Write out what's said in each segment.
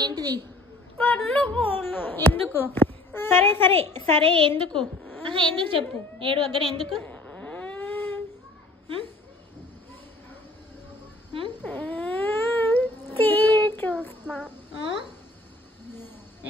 ఏంటిది? ఎందుకు? సరే సరే సరే ఎందుకు? ఎందుకు చెప్పు. ఏడు దగ్గర ఎందుకు?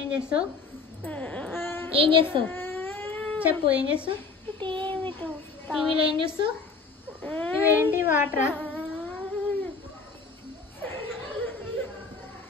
ఏం చేస్తావు? ఏం చేస్తావు చెప్పు. ఏం చేస్తావు? టీవీలో ఏం చేస్తావు? ఇవేంటి? వాటరా?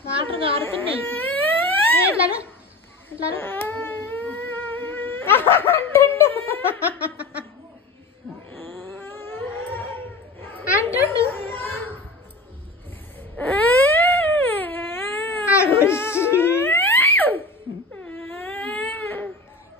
వాటర్ కారుతున్నాయి. ఎట్లా ఎట్లా అంటుండు.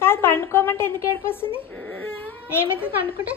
కాదు, పండుకోమంటే ఎందుకు ఏడుపు వస్తుంది? ఏమైతుంది పండుకుంటే?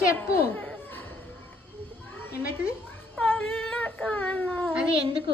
చెప్పు ఏమైతుంది? అది ఎందుకు?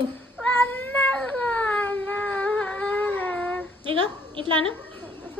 ఇగో ఇట్లాను,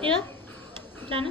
ఇగో ఇట్లాను,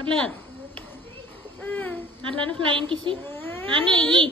అట్లా కాదు, అట్లాను. ఫ్లయింగ్ కిసి అని ఇయ్యి.